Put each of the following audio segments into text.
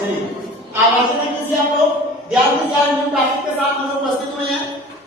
चलिए आवाज में किसी आप लोग ध्यान दीजिए, आज न्यू टॉपिक के साथ हम लोग उपस्थित हुए हैं।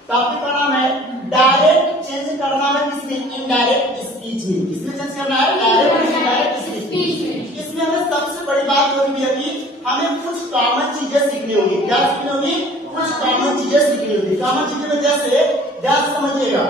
टॉपिक का नाम है डायरेक्ट चेंज करना है किसमें, इनडायरेक्ट स्पीच में। किसमें चेंज करना है, डायरेक्ट इनडायरेक्ट स्पीच में। इसमें हमें सबसे बड़ी बात होगी अभी हमें कुछ कॉमन चीजें सीखनी होगी। क्या सीखनी होगी, कुछ कॉमन चीजें सीखनी होगी। कॉमन चीजें में जैसे ध्यान समझिएगा,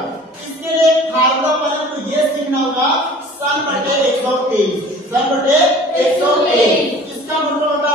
इसके लिए फार्मूला पहले तो ये सीखना होगा सन बटे 123, सन बटे 123। इसका मतलब होता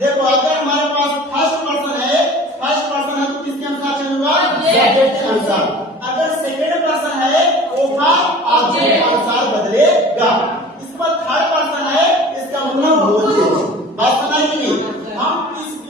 देखो, अगर हमारे पास फर्स्ट पर्सन है तो किसके अनुसार चलूंगा, सब्जेक्ट के अनुसार। अगर सेकंड पर्सन है वो ऑब्जेक्ट के अनुसार बदलेगा। इस पर थर्ड पर्सन है, इसका मतलब बोलते बात समझेंगे। हम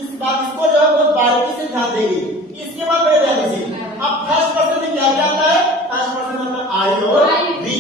इस बात इसको जो है बहुत बारीकी से ध्यान देंगे। इसके बाद बड़े ध्यान से अब फर्स्ट पर्सन में क्या क्या आता है, फर्स्ट पर्सन मतलब आई और वी।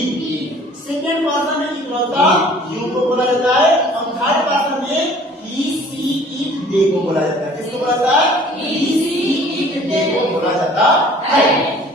सेकंड पर्सन में इकलौता यू को बोला जाता है और थर्ड पर्सन में ही सी इट दे को बोला जाता है। किसको बोला जाता है, ही सी इट दे को बोला जाता है।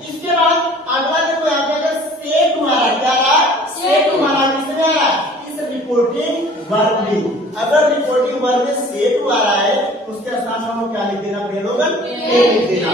इसके बाद अगला देखो यहाँ पे अगर से तुम्हारा क्या रहा, से तुम्हारा किसमें आ रहा है, इस रिपोर्टिंग वर्ब में। अगर रिपोर्टिंग वर्ब में से टू आ रहा है उसके स्थान पर हम क्या लिख देना, प्रेलोगन ए लिख देना।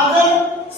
अगर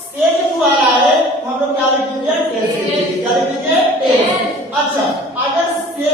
से टू आ रहा है तो हम लोग क्या लिख देंगे, टेंस लिख देंगे। क्या लिख देंगे, टेंस। अच्छा अगर से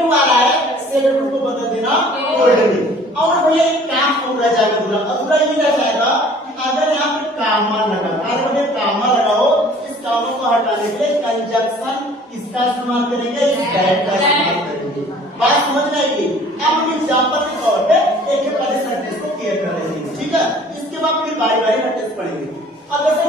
टू आ रहा है, से टू को बदल देना ओल्ड में। और भैया एक काम हो रह जाएगा दूसरा, अगला ये रह जाएगा कि अगर यहाँ पे कामा लगा, अगर कामा लगाओ, इस कामा को हटाने के लिए कंजक्शन इसका इस्तेमाल करेंगे, इस डायरेक्ट का इस्तेमाल करेंगे। बात समझ में आएगी। अब हम एग्जांपल के तौर पे एक एक वाले सेंटेंस को क्लियर कर लेंगे, ठीक है। इसके बाद फिर बारी बारी सेंटेंस पढ़ेंगे। अब जैसे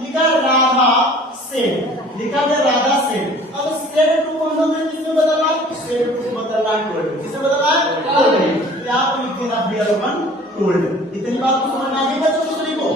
लिखा राधा सेड, लिखा है राधा सेड। अब सेड टू को हम लोग किसमें बदलना है, सेड टू को बदलना है टोल्ड। किसे बदलना है, टोल्ड। यहाँ पर लिख देना प्रेलोगन टोल्ड। इतनी बात को समझ में आ गई बच्चों सभी को।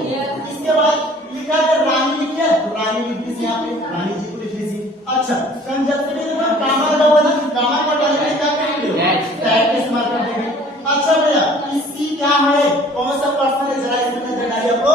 इसके बाद लिखा है रानी, लिखी है रानी, लिख दी यहाँ पे रानी जी को लिख दी। अच्छा कंजक्शन में कामा लगा हुआ ना, कामा को हटाने के लिए क्या करेंगे, दैट का इस्तेमाल कर देंगे। अच्छा भैया इसकी क्या है, कौन सा पर्सन है, जरा इसमें नजर डालिए आपको।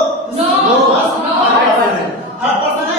हर पर्सन है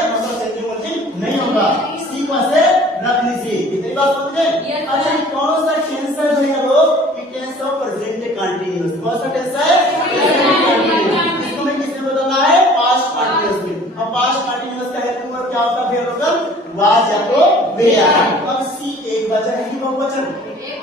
नहीं होगा, सी को ऐसे रख लीजिए। इतनी बात समझे। अच्छा कौन सा टेंस है भैया लोग, कि टेंस ऑफ प्रेजेंट कंटीन्यूअस। कौन सा टेंस है, इसको में किसमें बदलना है, पास्ट कंटीन्यूअस में। अब पास्ट कंटीन्यूअस का हेल्प वर्ब क्या होता है, प्रेलोगन वाज या तो वेयर। अब सी एक वचन है कि बहुवचन,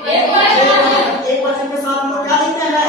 एक वचन के साथ हम लोग क्या लिखते हैं,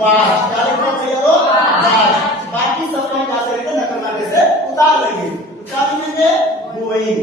वाज। क्या लिखते हैं भैया लोग, वाज। बाकी सबका क्या करेंगे, नकल नाटे से उतार लेंगे। क्या लिखेंगे, गोइंग,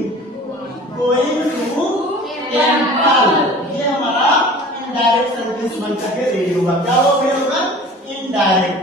गोइंग टू टेंपल। ये हमारा इनडायरेक्ट सेंटेंस बन करके रेडी होगा। क्या होगा, इनडायरेक्ट,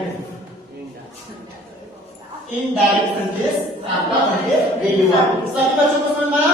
इनडायरेक्ट सेंटेंस आपका बनके रेडी हुआ। सभी बच्चों को समझ में आया।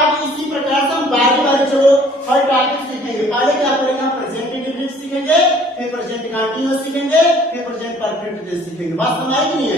अब इसी प्रकार से हम बारी बारी चलो हर टॉपिक सीखेंगे। पहले क्या करेंगे, हम प्रेजेंट इंडेफिनिट सीखेंगे, फिर प्रेजेंट कंटीन्यूअस सीखेंगे, फिर प्रेजेंट परफेक्ट टेंस सीखेंगे। बात समझ आई कि नहीं है,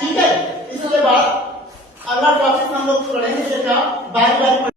ठीक है। इसके बाद अगला टॉपिक हम लोग पढ़ेंगे, बारी बारी